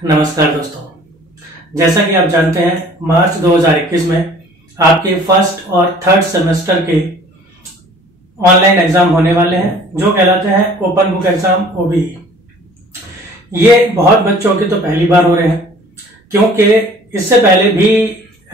नमस्कार दोस्तों, जैसा कि आप जानते हैं मार्च 2021 में आपके फर्स्ट और थर्ड सेमेस्टर के ऑनलाइन एग्जाम होने वाले हैं जो कहलाते हैं ओपन बुक एग्जाम ओबीई। ये बहुत बच्चों के तो पहली बार हो रहे हैं क्योंकि इससे पहले भी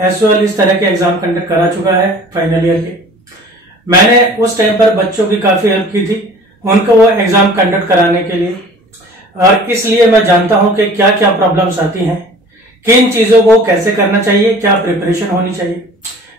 एसओएल इस तरह के एग्जाम कंडक्ट करा चुका है फाइनल ईयर के। मैंने उस टाइम पर बच्चों की काफी हेल्प की थी उनको वो एग्जाम कंडक्ट कराने के लिए, और इसलिए मैं जानता हूं कि क्या क्या प्रॉब्लम्स आती हैं, किन चीजों को कैसे करना चाहिए, क्या प्रिपरेशन होनी चाहिए।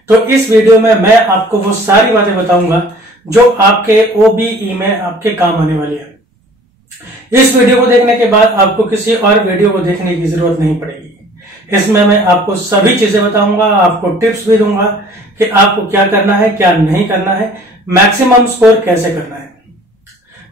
तो इस वीडियो में मैं आपको वो सारी बातें बताऊंगा जो आपके ओबीई में आपके काम आने वाली है। इस वीडियो को देखने के बाद आपको किसी और वीडियो को देखने की जरूरत नहीं पड़ेगी। इसमें मैं आपको सभी चीजें बताऊंगा, आपको टिप्स भी दूंगा कि आपको क्या करना है, क्या नहीं करना है, मैक्सिमम स्कोर कैसे करना है।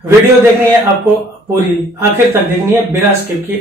वीडियो देखनी है आपको पूरी आखिर तक देखनी है बिना स्किप किए।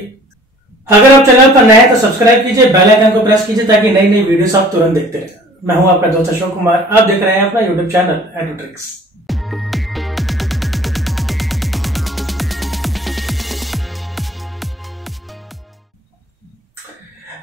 अगर आप चैनल पर नए हैं तो सब्सक्राइब कीजिए, बेल आइकन को प्रेस कीजिए ताकि नई नई वीडियोस आप तुरंत देखते रहें। मैं हूं आपका दोस्त अशोक कुमार, आप देख रहे हैं अपना यूट्यूब चैनल एडुट्रिक्स।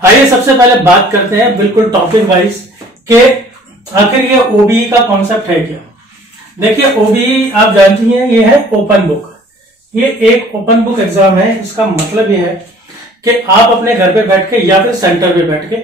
आइए सबसे पहले बात करते हैं बिल्कुल टॉपिक वाइज कि आखिर ये ओबीई का कॉन्सेप्ट है क्या। देखिए, ओबीई आप जानती हैं ये है ओपन बुक। ये एक ओपन बुक एग्जाम है। इसका मतलब ये है कि आप अपने घर पे बैठ के या फिर सेंटर पे बैठ के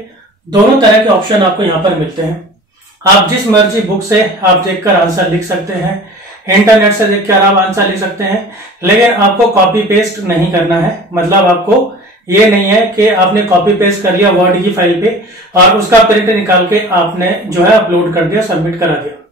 दोनों तरह के ऑप्शन आपको यहां पर मिलते हैं। आप जिस मर्जी बुक से आप देखकर आंसर लिख सकते हैं, इंटरनेट से देखकर आप आंसर लिख सकते हैं, लेकिन आपको कॉपी पेस्ट नहीं करना है। मतलब आपको ये नहीं है कि आपने कॉपी पेस्ट कर लिया वर्ड की फाइल पे और उसका प्रिंट निकाल के आपने जो है अपलोड कर दिया, सबमिट करा दिया।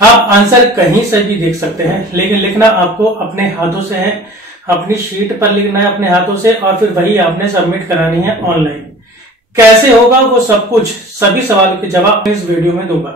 आप आंसर कहीं से भी देख सकते हैं, लेकिन लिखना आपको अपने हाथों से है, अपनी शीट पर लिखना है अपने हाथों से, और फिर वही आपने सबमिट करानी है ऑनलाइन। कैसे होगा वो सब कुछ, सभी सवालों के जवाब मैं इस वीडियो में दूंगा।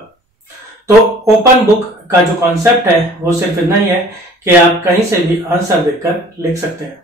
तो ओपन बुक का जो कॉन्सेप्ट है वो सिर्फ इतना ही है कि आप कहीं से भी आंसर देखकर लिख सकते हैं।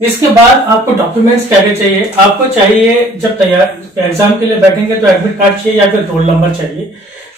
इसके बाद आपको डॉक्यूमेंट्स क्या क्या चाहिए। आपको चाहिए, जब तैयार एग्जाम के लिए बैठेंगे तो एडमिट कार्ड चाहिए या फिर रोल नंबर चाहिए,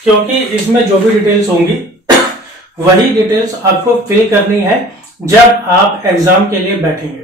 क्योंकि इसमें जो भी डिटेल्स होंगी वही डिटेल्स आपको फिल करनी है जब आप एग्जाम के लिए बैठेंगे।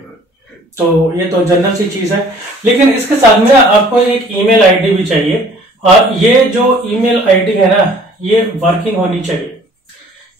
तो ये तो जनरल सी चीज है, लेकिन इसके साथ में आपको एक ईमेल आईडी भी चाहिए, और ये जो ईमेल आईडी है ना, ये वर्किंग होनी चाहिए।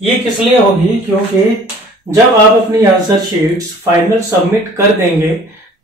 ये किस लिए होगी, क्योंकि जब आप अपनी आंसर शीट्स फाइनल सबमिट कर देंगे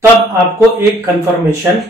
तब आपको एक कंफर्मेशन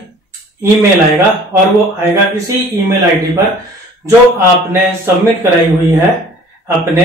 ईमेल आएगा, और वो आएगा इसी ईमेल आईडी पर जो आपने सबमिट कराई हुई है अपने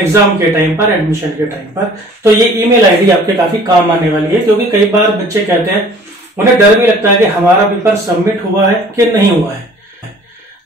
एग्जाम के टाइम पर, एडमिशन के टाइम पर। तो ये ईमेल आईडी आपके काफी काम आने वाली है, क्योंकि कई बार बच्चे कहते हैं, उन्हें डर भी लगता है कि हमारा पेपर सबमिट हुआ है कि नहीं हुआ है।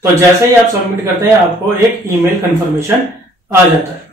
तो जैसे ही आप सबमिट करते हैं आपको एक ईमेल कंफर्मेशन आ जाता है।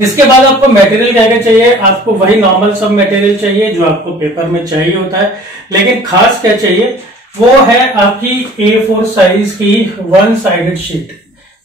इसके बाद आपको मटेरियल क्या क्या चाहिए। आपको वही नॉर्मल सब मटेरियल चाहिए जो आपको पेपर में चाहिए होता है, लेकिन खास क्या चाहिए वो है आपकी A4 साइज की वन साइडेड शीट।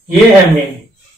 ये है मेन।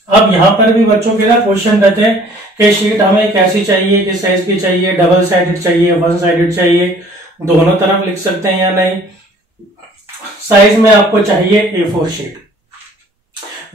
अब यहां पर भी बच्चों के ना क्वेश्चन रहते हैं कि शीट हमें कैसी चाहिए, किस साइज की चाहिए, डबल साइडेड चाहिए, वन साइडेड चाहिए, दोनों तरफ लिख सकते हैं या नहीं। साइज में आपको चाहिए A4 शीट।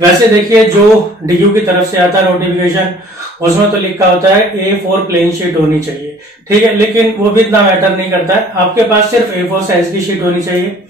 वैसे देखिए, जो डीयू की तरफ से आता है नोटिफिकेशन, उसमें तो लिखा होता है A4 प्लेन शीट होनी चाहिए, ठीक है, लेकिन वो भी इतना मैटर नहीं करता है। आपके पास सिर्फ A4 साइज की शीट होनी चाहिए।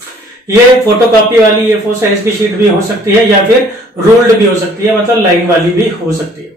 ये फोटोकॉपी वाली A4 साइज की शीट भी हो सकती है या फिर रूल्ड भी हो सकती है, मतलब लाइन वाली भी हो सकती है,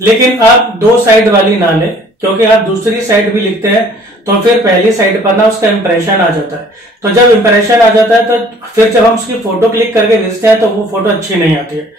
लेकिन आप दो साइड वाली ना लें, क्योंकि आप दूसरी साइड भी लिखते हैं तो फिर पहली साइड पर ना उसका इंप्रेशन आ जाता है। तो जब इंप्रेशन आ जाता है तो फिर जब हम उसकी फोटो क्लिक करके भेजते हैं तो वो फोटो अच्छी नहीं आती है।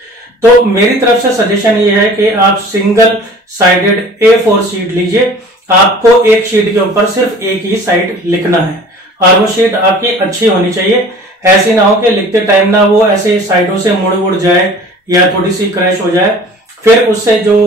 तो मेरी तरफ से सजेशन ये है कि आप सिंगल साइडेड A4 शीट लीजिए। आपको एक शीट के ऊपर सिर्फ एक ही साइड लिखना है, और वो शीट आपकी अच्छी होनी चाहिए। ऐसी ना हो कि लिखते टाइम ना वो ऐसे साइडों से मुड़ जाए या थोड़ी सी क्रैश हो जाए, फिर उससे जो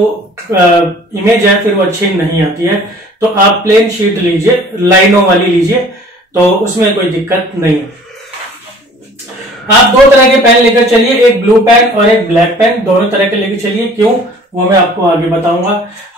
इमेज है फिर वो अच्छी नहीं आती है। तो आप प्लेन शीट लीजिए, लाइनों वाली लीजिए, तो उसमें कोई दिक्कत नहीं है। आप दो तरह के पेन लेकर चलिए, एक ब्लू पेन और एक ब्लैक पेन, दोनों तरह के लेकर चलिए। क्यों, वो मैं आपको आगे बताऊंगा।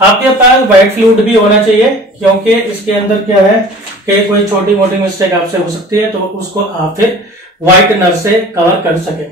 आपके पास व्हाइट फ्लूइड भी होना चाहिए, क्योंकि इसके अंदर क्या है कि कोई छोटी मोटी मिस्टेक आपसे हो सकती है, तो उसको आप फिर व्हाइटनर से कवर कर सके।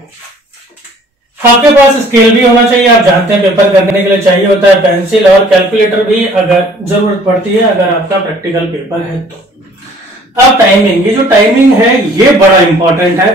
आपके पास स्केल भी होना चाहिए। आप जानते हैं पेपर करने के लिए चाहिए होता है पेंसिल, और कैलकुलेटर भी अगर जरूरत पड़ती है अगर आपका प्रैक्टिकल पेपर है तो। अब टाइमिंग, ये जो टाइमिंग है ये बड़ा इंपॉर्टेंट है,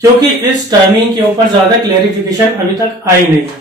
क्योंकि इस टाइमिंग के ऊपर ज्यादा क्लेरिफिकेशन अभी तक आई नहीं है।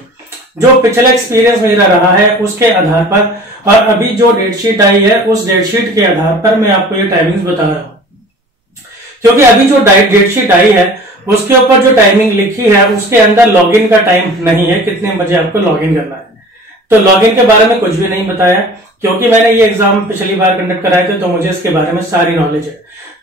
जो पिछला एक्सपीरियंस मेरा रहा है उसके आधार पर और अभी जो डेट शीट आई है उस डेट शीट के आधार पर मैं आपको ये टाइमिंग्स बता रहा हूं। क्योंकि अभी जो डेट शीट आई है उसके ऊपर जो टाइमिंग लिखी है उसके अंदर लॉगिन का टाइम नहीं है, कितने बजे आपको लॉगिन करना है। तो लॉगिन के बारे में कुछ भी नहीं बताया, क्योंकि मैंने ये एग्जाम पिछली बार कंडक्ट कराए थे तो मुझे इसके बारे में सारी नॉलेज है।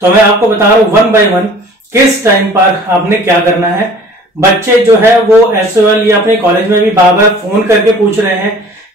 तो मैं आपको बता रहा हूं वन बाय वन किस टाइम पर आपने क्या करना है। बच्चे जो है वो एसओएल या अपने कॉलेज में भी बार बार फोन करके पूछ रहे हैं,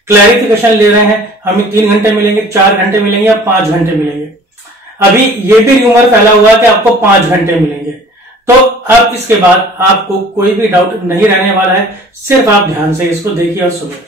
क्लैरिफिकेशन ले रहे हैं, हमें 3 घंटे मिलेंगे, 4 घंटे मिलेंगे या 5 घंटे मिलेंगे। अभी ये भी र्यूमर फैला हुआ है कि आपको 5 घंटे मिलेंगे। तो अब इसके बाद आपको कोई भी डाउट नहीं रहने वाला है, सिर्फ आप ध्यान से इसको देखिए और सुनिए।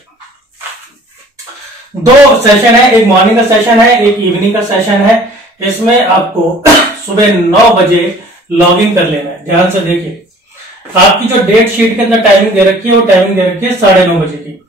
2 सेशन है, एक मॉर्निंग का सेशन है, एक इवनिंग का सेशन है। इसमें आपको सुबह 9 बजे लॉग इन कर लेना है। ध्यान से देखिए, आपकी जो डेट शीट के अंदर टाइमिंग दे रखी है वो टाइमिंग दे रखी है 9:30 बजे की,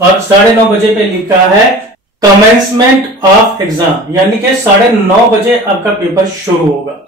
और 9:30 बजे पे लिखा है कमेंसमेंट ऑफ एग्जाम, यानी कि 9:30 बजे आपका पेपर शुरू होगा।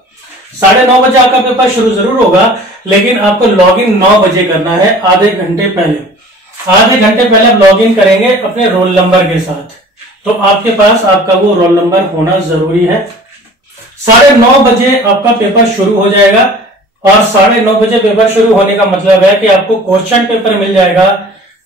9:30 बजे आपका पेपर शुरू जरूर होगा, लेकिन आपको लॉग इन 9 बजे करना है, आधे घंटे पहले। आधे घंटे पहले आप लॉग इन करेंगे अपने रोल नंबर के साथ, तो आपके पास आपका वो रोल नंबर होना जरूरी है। 9:30 बजे आपका पेपर शुरू हो जाएगा, और 9:30 बजे पेपर शुरू होने का मतलब है कि आपको क्वेश्चन पेपर मिल जाएगा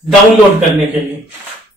डाउनलोड करने के लिए।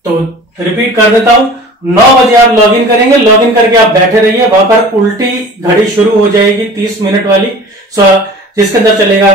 तो रिपीट कर देता हूं, 9 बजे आप लॉगिन करेंगे, लॉगिन करके आप बैठे रहिए, वहां पर उल्टी घड़ी शुरू हो जाएगी 30 मिनट वाली, जिसके अंदर चलेगा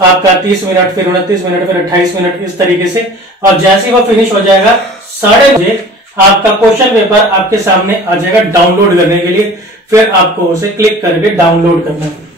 आपका 30 मिनट, फिर 29 मिनट, फिर 28 मिनट, इस तरीके से। और जैसे ही वो फिनिश हो जाएगा 9:30 बजे आपका क्वेश्चन पेपर आपके सामने आ जाएगा डाउनलोड करने के लिए, फिर आपको उसे क्लिक करके डाउनलोड करना है।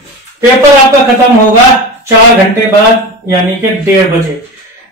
पेपर आपका खत्म होगा 4 घंटे बाद, यानी कि 1:30 बजे।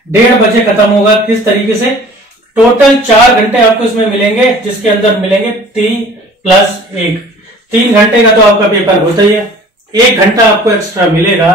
1:30 बजे खत्म होगा। किस तरीके से? टोटल 4 घंटे आपको इसमें मिलेंगे, जिसके अंदर मिलेंगे 3 + 1। 3 घंटे का तो आपका पेपर होता ही है, 1 घंटा आपको एक्स्ट्रा मिलेगा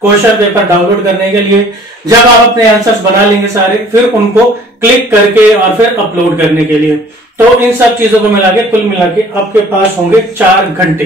क्वेश्चन पेपर डाउनलोड करने के लिए। जब आप अपने आंसर्स बना लेंगे सारे, फिर उनको क्लिक करके और फिर अपलोड करने के लिए। तो इन सब चीजों को मिला के कुल मिला के आपके पास होंगे 4 घंटे।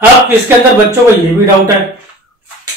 अब इसके अंदर बच्चों को ये भी डाउट है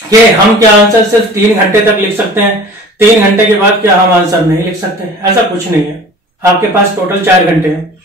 कि हम क्या आंसर सिर्फ 3 घंटे तक लिख सकते हैं, 3 घंटे के बाद क्या हम आंसर नहीं लिख सकते? ऐसा कुछ नहीं है, आपके पास टोटल 4 घंटे हैं।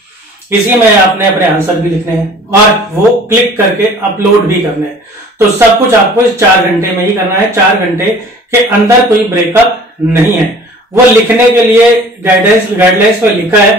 इसी में आपने अपने आंसर भी लिखने हैं और वो क्लिक करके अपलोड भी करने हैं। तो सब कुछ आपको इस 4 घंटे में ही करना है। 4 घंटे के अंदर कोई ब्रेकअप नहीं है। वो लिखने के लिए गाइडलाइंस में लिखा है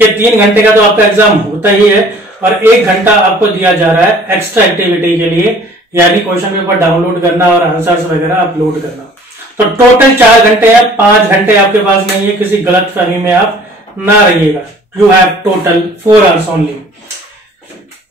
कि 3 घंटे का तो आपका एग्जाम होता ही है, और 1 घंटा आपको दिया जा रहा है एक्स्ट्रा एक्टिविटी के लिए, यानी क्वेश्चन पेपर डाउनलोड करना और आंसर्स वगैरह अपलोड करना। तो टोटल 4 घंटे है, 5 घंटे आपके पास नहीं है। किसी गलत फहमी में आप ना रहिएगा। You have total 4 hours only.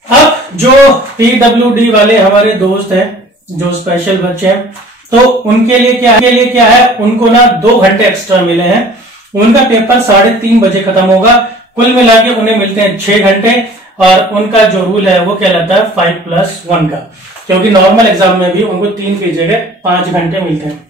अब जो PWD वाले हमारे दोस्त हैं, जो स्पेशल बच्चे हैं, तो उनके लिए क्या है, उनको ना 2 घंटे एक्स्ट्रा मिले हैं। उनका पेपर 3:30 बजे खत्म होगा। कुल मिला के उन्हें मिलते हैं 6 घंटे, और उनका जो रूल है वो कहलाता है 5+1 का, क्योंकि नॉर्मल एग्जाम में भी उनको 3 की जगह 5 घंटे मिलते हैं।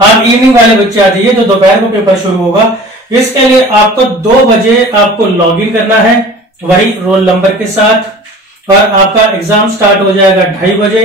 अब इवनिंग वाले बच्चे आ जाइए, तो दोपहर को पेपर शुरू होगा। इसके लिए आपको 2 बजे आपको लॉग इन करना है, वही रोल नंबर के साथ, और आपका एग्जाम स्टार्ट हो जाएगा 2:30 बजे।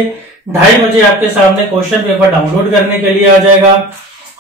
2:30 बजे आपके सामने क्वेश्चन पेपर डाउनलोड करने के लिए आ जाएगा,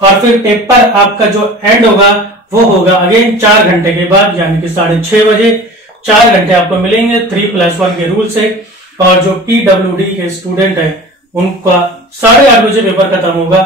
और फिर पेपर आपका जो एंड होगा वो होगा अगेन 4 घंटे के बाद, यानी कि 6:30 बजे। 4 घंटे आपको मिलेंगे 3+1 के रूल से। और जो PWD के स्टूडेंट है उनका 8:30 बजे पेपर खत्म होगा,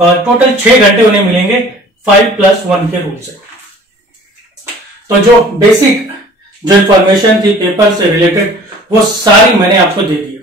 और टोटल 6 घंटे उन्हें मिलेंगे 5+1 के रूल से। तो जो बेसिक जो इंफॉर्मेशन थी पेपर से रिलेटेड वो सारी मैंने आपको दे दी।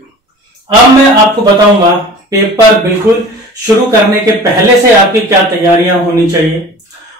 अब मैं आपको बताऊंगा पेपर बिल्कुल शुरू करने के पहले से आपकी क्या तैयारियां होनी चाहिए,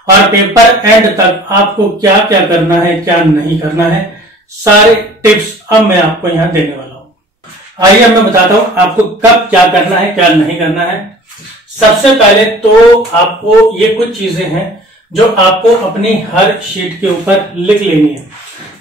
और पेपर एंड तक आपको क्या क्या करना है, क्या नहीं करना है, सारे टिप्स अब मैं आपको यहां देने वाला हूं। आइए अब मैं बताता हूं आपको कब क्या करना है, क्या नहीं करना है। सबसे पहले तो आपको ये कुछ चीजें हैं जो आपको अपनी हर शीट के ऊपर लिख लेनी है।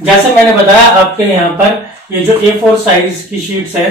जैसे मैंने बताया, आपके यहाँ पर ये जो A4 साइज की शीट्स है,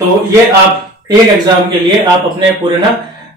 तो ये आप एक एग्जाम के लिए आप अपने पूरे ना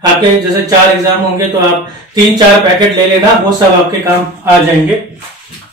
आपके जैसे 4 एग्जाम होंगे तो आप 3-4 पैकेट ले लेना, वो सब आपके काम आ जाएंगे।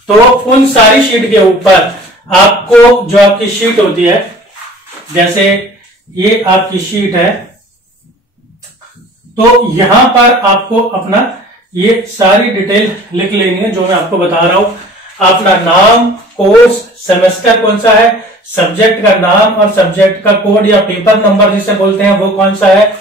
तो उन सारी शीट के ऊपर आपको जो आपकी शीट होती है, जैसे ये आपकी शीट है, तो यहां पर आपको अपना ये सारी डिटेल लिख लेनी है जो मैं आपको बता रहा हूं। अपना नाम, कोर्स, सेमेस्टर कौन सा है, सब्जेक्ट का नाम और सब्जेक्ट का कोड या पेपर नंबर जिसे बोलते हैं वो कौन सा है,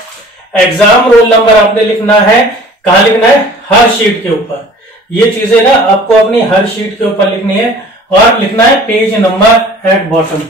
एग्जाम रोल नंबर आपने लिखना है। कहां लिखना है? हर शीट के ऊपर। ये चीजें ना आपको अपनी हर शीट के ऊपर लिखनी है और लिखना है पेज नंबर एट बॉटम।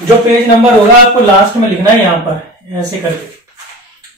जो पेज नंबर होगा आपको लास्ट में लिखना है यहां पर ऐसे करके।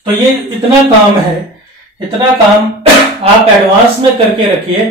तो ये इतना काम है, इतना काम आप एडवांस में करके रखिए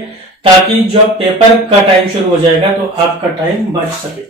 ताकि जब पेपर का टाइम शुरू हो जाएगा तो आपका टाइम बच सके।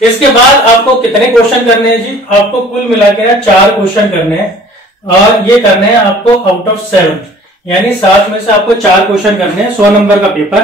इसके बाद आपको कितने क्वेश्चन करने हैं जी? आपको कुल मिलाकर 4 क्वेश्चन करने हैं और ये करने हैं आपको आउट ऑफ 7, यानी 7 में से आपको 4 क्वेश्चन करने हैं। 100 नंबर का पेपर,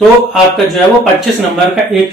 तो आपका जो है वो 25 नंबर का एक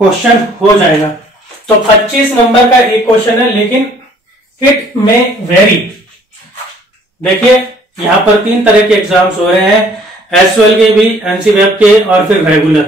क्वेश्चन हो जाएगा। तो 25 नंबर का एक क्वेश्चन है, लेकिन इट में वेरी। देखिए यहां पर 3 तरह के एग्जाम्स हो रहे हैं, एसएल के भी, एनसी वेब के और फिर रेगुलर।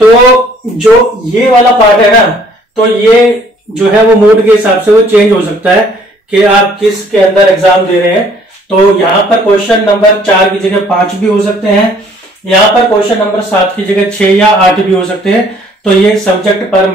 तो जो ये वाला पार्ट है ना, तो ये जो है वो मूड के हिसाब से वो चेंज हो सकता है कि आप किस के अंदर एग्जाम दे रहे हैं। तो यहां पर क्वेश्चन नंबर 4 की जगह 5 भी हो सकते हैं, यहां पर क्वेश्चन नंबर 7 की जगह 6 या 8 भी हो सकते हैं। तो ये सब्जेक्ट पर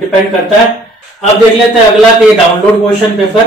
डिपेंड करता है। अब देख लेते हैं अगला कि download question paper.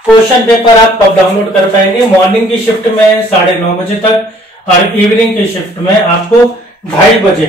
Question paper आप कब डाउनलोड कर पाएंगे? मॉर्निंग की शिफ्ट में 9:30 बजे तक और इवनिंग की शिफ्ट में आपको 2:30 बजे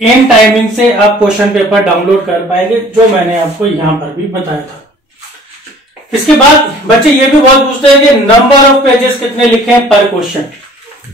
इन टाइमिंग से आप क्वेश्चन पेपर डाउनलोड कर पाएंगे, जो मैंने आपको यहां पर भी बताया था। इसके बाद बच्चे ये भी बहुत पूछते हैं कि नंबर ऑफ पेजेस कितने लिखें पर क्वेश्चन,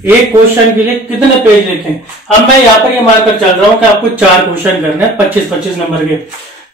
एक क्वेश्चन के लिए कितने पेज लिखें। अब मैं यहां पर ये मानकर चल रहा हूं कि आपको 4 क्वेश्चन करने हैं 25-25 नंबर के।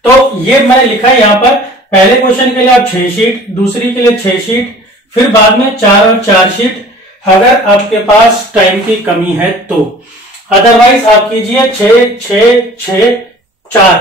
तो ये मैंने लिखा है यहां पर, पहले क्वेश्चन के लिए आप 6 शीट, दूसरी के लिए 6 शीट, फिर बाद में 4 और 4 शीट अगर आपके पास टाइम की कमी है तो। अदरवाइज आप कीजिए 6-6-6-4।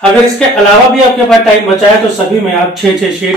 अगर इसके अलावा भी आपके पास टाइम बचा है तो सभी में आप 6-6 शीट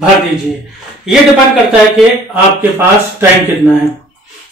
भर दीजिए। ये डिपेंड करता है कि आपके पास टाइम कितना है।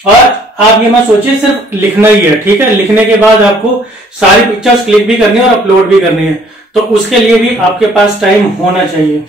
और आप ये मत सोचिए सिर्फ लिखना ही है, ठीक है? लिखने के बाद आपको सारी पिक्चर्स क्लिक भी करनी है और अपलोड भी करनी है, तो उसके लिए भी आपके पास टाइम होना चाहिए।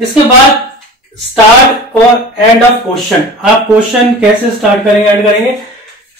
इसके बाद स्टार्ट और एंड ऑफ क्वेश्चन। आप क्वेश्चन कैसे स्टार्ट करेंगे, एंड करेंगे?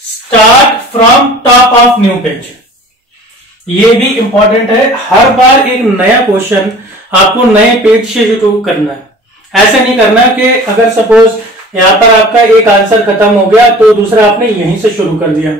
Start from top of new page. ये भी इंपॉर्टेंट है, हर बार एक नया क्वेश्चन आपको नए पेज से शुरू करना है। ऐसा नहीं करना कि अगर सपोज यहां पर आपका एक आंसर खत्म हो गया तो दूसरा आपने यहीं से शुरू कर दिया।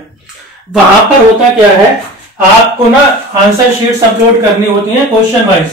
वहां पर होता क्या है, आपको ना आंसर शीट्स अपलोड करनी होती है क्वेश्चन वाइज।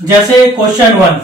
जैसे क्वेश्चन 1,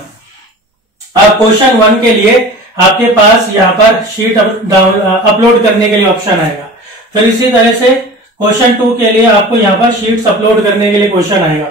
अब क्वेश्चन 1 के लिए आपके पास यहां पर शीट अपलोड करने के लिए ऑप्शन आएगा। फिर इसी तरह से क्वेश्चन 2 के लिए आपको यहां पर शीट्स अपलोड करने के लिए क्वेश्चन आएगा।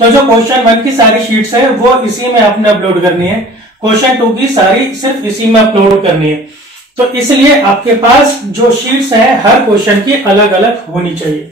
तो जो क्वेश्चन 1 की सारी शीट्स है वो इसी में आपने अपलोड करनी है, क्वेश्चन 2 की सारी सिर्फ इसी में अपलोड करनी है। तो इसलिए आपके पास जो शीट्स है हर क्वेश्चन की अलग अलग होनी चाहिए।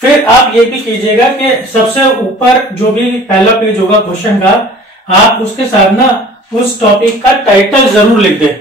फिर आप ये भी कीजिएगा कि सबसे ऊपर जो भी पहला पेज होगा क्वेश्चन का, आप उसके साथ ना उस टॉपिक का टाइटल जरूर लिख दें।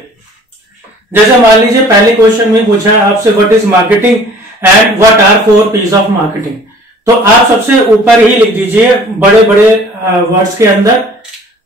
जैसे मान लीजिए पहले क्वेश्चन में पूछा है आपसे what is marketing and what are 4 P's of marketing, तो आप सबसे ऊपर ही लिख दीजिए बड़े बड़े वर्ड्स के अंदर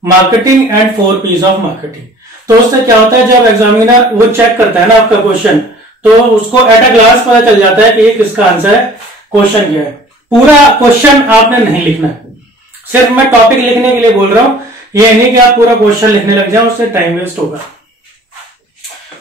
marketing and 4 P's of marketing. तो उससे क्या होता है, जब एग्जामिनर वो चेक करता है ना आपका क्वेश्चन, तो उसको एट अ ग्लांस पता चल जाता है कि ये किसका आंसर है, क्वेश्चन क्या है। पूरा क्वेश्चन आपने नहीं लिखना है, सिर्फ मैं टॉपिक लिखने के लिए बोल रहा हूं, ये नहीं कि आप पूरा क्वेश्चन लिखने लग जाए, उससे टाइम वेस्ट होगा।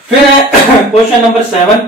फिर है क्वेश्चन नंबर 7,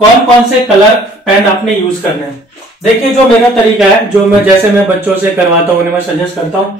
कौन कौन से कलर पेन आपने यूज करने हैं। देखिए जो मेरा तरीका है, जो मैं जैसे मैं बच्चों से करवाता हूं, उन्हें मैं सजेस्ट करता हूं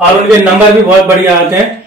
और उनके नंबर भी बहुत बढ़िया आते हैं।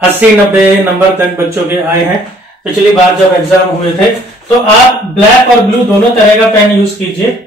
80-90 नंबर तक बच्चों के आए हैं पिछली बार जब एग्जाम हुए थे। तो आप ब्लैक और ब्लू दोनों तरह का पेन यूज कीजिए।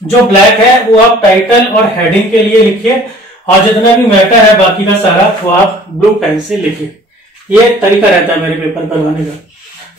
जो ब्लैक है वो आप टाइटल और हेडिंग के लिए लिखिए, और जितना भी मैटर है बाकी का सारा वो आप ब्लू पेन से लिखिए। ये तरीका रहता है मेरे पेपर करवाने का।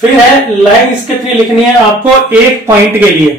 फिर है लाइन्स कितनी लिखनी है आपको एक पॉइंट के लिए।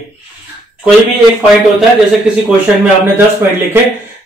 कोई भी एक पॉइंट होता है, जैसे किसी क्वेश्चन में आपने 10 पॉइंट लिखे,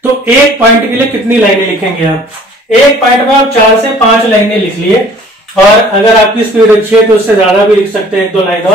तो एक पॉइंट के लिए कितनी लाइनें लिखेंगे आप। एक पॉइंट में आप 4 से 5 लाइनें लिख लिए, और अगर आपकी स्पीड अच्छी है तो उससे ज्यादा भी लिख सकते हैं, 1-2 लाइन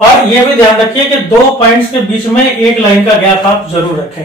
और ये भी ध्यान रखिए कि 2 पॉइंट्स के बीच में 1 लाइन का गैप आप जरूर रखें।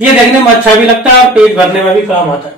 ये देखने में अच्छा भी लगता है और पेज भरने में भी काम आता है।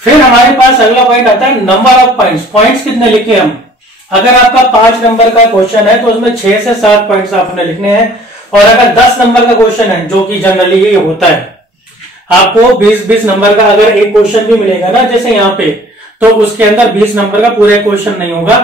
फिर हमारे पास अगला पॉइंट आता है नंबर ऑफ पॉइंट्स। पॉइंट्स कितने लिखे हम? अगर आपका 5 नंबर का क्वेश्चन है तो उसमें 6 से 7 पॉइंट्स आपने लिखने हैं, और अगर 10 नंबर का क्वेश्चन है, जो कि जनरली ये होता है, आपको 20-20 नंबर का अगर एक क्वेश्चन भी मिलेगा ना जैसे यहाँ पे, तो उसके अंदर 20 नंबर का पूरे क्वेश्चन नहीं होगा,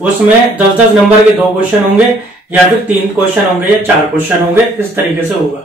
उसमें 10-10 नंबर के 2 क्वेश्चन होंगे या फिर 3 क्वेश्चन होंगे या 4 क्वेश्चन होंगे, इस तरीके से होगा।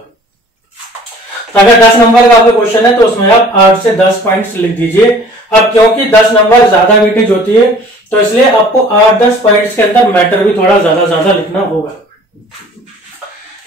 तो अगर 10 नंबर का आपका क्वेश्चन है तो उसमें आप 8 से 10 पॉइंट्स लिख दीजिए। अब क्योंकि 10 नंबर ज्यादा वेटेज होती है तो इसलिए आपको 8-10 पॉइंट्स के अंदर मैटर भी थोड़ा ज्यादा लिखना होगा।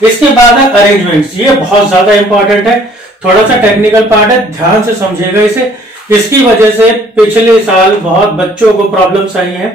इसके बाद है अरेंजमेंट्स। ये बहुत ज्यादा इंपॉर्टेंट है, थोड़ा सा टेक्निकल पार्ट है, ध्यान से समझिएगा इसे। इसकी वजह से पिछले साल बहुत बच्चों को प्रॉब्लम्स आई हैं।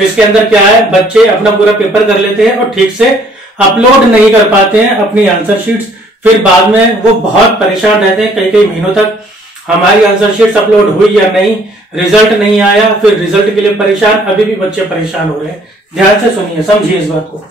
इसके अंदर क्या है, बच्चे अपना पूरा पेपर कर लेते हैं और ठीक से अपलोड नहीं कर पाते हैं अपनी आंसर शीट्स, फिर बाद में वो बहुत परेशान रहते हैं कई महीनों तक, हमारी आंसर शीट्स अपलोड हुई या नहीं, रिजल्ट नहीं आया, फिर रिजल्ट के लिए परेशान। अभी भी बच्चे परेशान हो रहे हैं, ध्यान से सुनिए, समझिए इस बात को।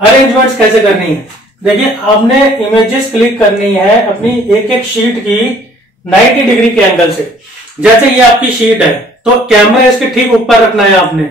अरेंजमेंट्स कैसे करनी है? देखिए, आपने इमेजेस क्लिक करनी है अपनी एक शीट की 90 डिग्री के एंगल से। जैसे ये आपकी शीट है तो कैमरा इसके ठीक ऊपर रखना है आपने,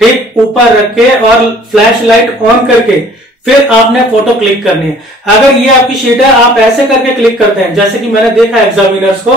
ठीक ऊपर रख के और फ्लैश लाइट ऑन करके फिर आपने फोटो क्लिक करनी है। अगर ये आपकी शीट है, आप ऐसे करके क्लिक करते हैं, जैसे कि मैंने देखा एग्जामिनर्स को,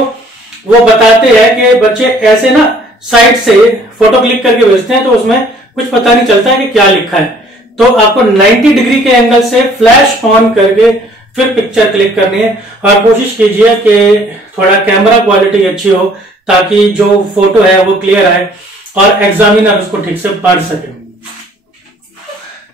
वो बताते हैं कि बच्चे ऐसे ना साइड से फोटो क्लिक करके भेजते हैं तो उसमें कुछ पता नहीं चलता है कि क्या लिखा है। तो आपको 90 डिग्री के एंगल से फ्लैश ऑन करके फिर पिक्चर क्लिक करनी है, और कोशिश कीजिए कि थोड़ा कैमरा क्वालिटी अच्छी हो ताकि जो फोटो है वो क्लियर आए और एग्जामिनर उसको ठीक से पढ़ सके।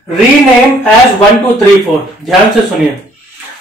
Rename as 1 2 3 4। ध्यान से सुनिए।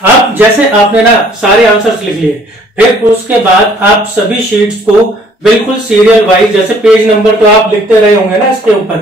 अब जैसे आपने ना सारे आंसर्स लिख लिए, फिर उसके बाद आप सभी शीट्स को बिल्कुल सीरियल वाइज, जैसे पेज नंबर तो आप लिखते रहे होंगे ना इसके ऊपर,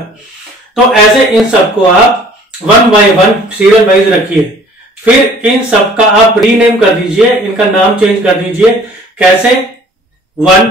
तो ऐसे इन सबको आप 1 by 1 सीरियल वाइज रखिए। फिर इन सबका आप रीनेम कर दीजिए, इनका नाम चेंज कर दीजिए। कैसे? 1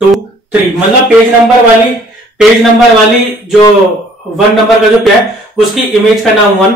2 3, मतलब पेज नंबर वाली जो 1 नंबर का जो पेज है उसकी इमेज का नाम 1,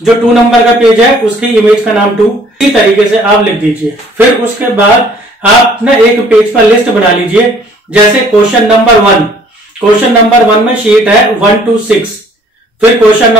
जो 2 नंबर का पेज है उसकी इमेज का नाम 2, इसी तरीके से आप लिख दीजिए। फिर उसके बाद आप ना एक पेज पर लिस्ट बना लीजिए। जैसे क्वेश्चन नंबर 1 में शीट है 1 to 6, फिर क्वेश्चन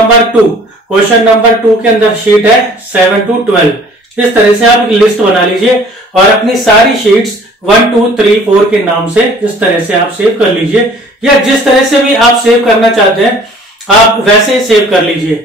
नंबर 2 के अंदर शीट है 7 to 12। इस तरह से आप एक लिस्ट बना लीजिए और अपनी सारी शीट्स 1 2 3 4 के नाम से इस तरह से आप सेव कर लीजिए, या जिस तरह से भी आप सेव करना चाहते हैं आप वैसे सेव कर लीजिए।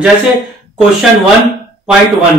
जैसे क्वेश्चन 1.1,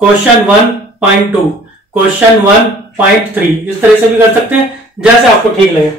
क्वेश्चन 1.2, क्वेश्चन 1.3, इस तरह से भी कर सकते हैं जैसे आपको ठीक लगे।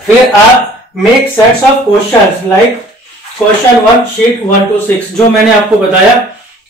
फिर आप make sets of questions like question 1 sheet 1 to 6, जो मैंने आपको बताया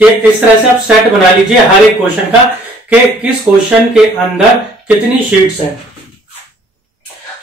कि इस तरह से आप सेट बना लीजिए हर एक क्वेश्चन का कि किस क्वेश्चन के अंदर कितनी शीट्स हैं।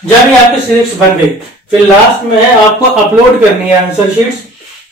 जब ये आपकी शीट्स बन गई, फिर लास्ट में है आपको अपलोड करनी है answer sheets.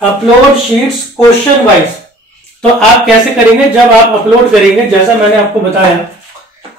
Upload sheets question wise. तो आप कैसे करेंगे? जब आप अपलोड करेंगे, जैसा मैंने आपको बताया,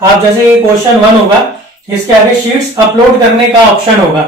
आप जैसे ये क्वेश्चन 1 होगा, इसके आगे शीट्स अपलोड करने का ऑप्शन होगा,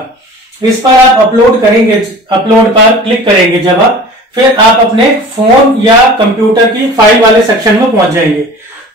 इस पर आप अपलोड करेंगे, अपलोड पर क्लिक करेंगे जब आप, फिर आप अपने फोन या कंप्यूटर की फाइल वाले सेक्शन में पहुंच जाएंगे।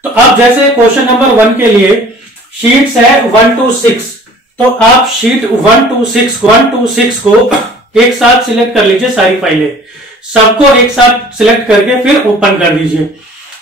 तो आप जैसे क्वेश्चन नंबर 1 के लिए शीट्स है 1 to 6, तो आप शीट 1 to 6 को एक साथ सिलेक्ट कर लीजिए, सारी फाइलें सबको एक साथ सिलेक्ट करके फिर ओपन कर दीजिए।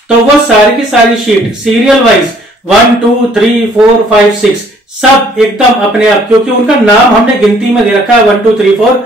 तो वो सारी की सारी शीट सीरियल वाइज 1 2 3 4 5 6 सब एकदम अपने आप, क्योंकि उनका नाम हमने गिनती में दे रखा है 1 2 3 4,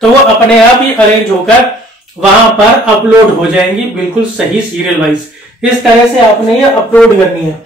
तो वो अपने आप ही अरेंज होकर वहां पर अपलोड हो जाएंगी बिल्कुल सही सीरियल वाइज। इस तरह से आपने ये अपलोड करनी है,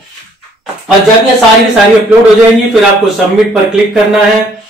और जब ये सारी की सारी अपलोड हो जाएंगी फिर आपको सबमिट पर क्लिक करना है,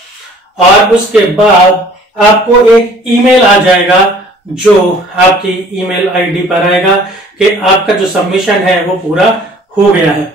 और उसके बाद आपको एक ईमेल आ जाएगा जो आपकी ईमेल आईडी पर आएगा कि आपका जो सबमिशन है वो पूरा हो गया है।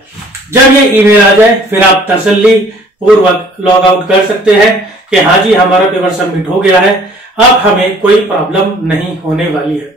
जब ये ईमेल आ जाए फिर आप तसल्ली पूर्वक लॉग आउट कर सकते हैं कि हाँ जी हमारा पेपर सबमिट हो गया है, अब हमें कोई प्रॉब्लम नहीं होने वाली है।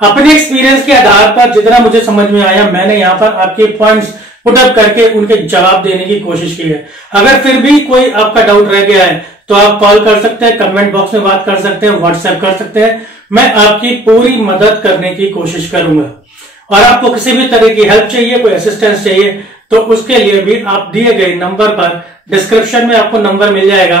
अपने एक्सपीरियंस के आधार पर जितना मुझे समझ में आया मैंने यहाँ पर आपके पॉइंट्स पुटअप करके उनके जवाब देने की कोशिश की है। अगर फिर भी कोई आपका डाउट रह गया है तो आप कॉल कर सकते हैं, कमेंट बॉक्स में बात कर सकते हैं, व्हाट्सएप कर सकते हैं। मैं आपकी पूरी मदद करने की कोशिश करूंगा। और आपको किसी भी तरह की हेल्प चाहिए, कोई असिस्टेंस चाहिए, तो उसके लिए भी आप दिए गए नंबर पर, डिस्क्रिप्शन में आपको नंबर मिल जाएगा,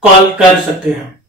कॉल कर सकते हैं।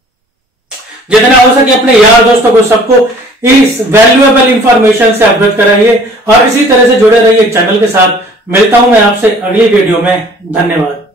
जितना हो सके अपने यार दोस्तों को सबको इस वैल्यूएबल इंफॉर्मेशन से अवगत कराइए और इसी तरह से जुड़े रहिए चैनल के साथ। मिलता हूं मैं आपसे अगली वीडियो में। धन्यवाद।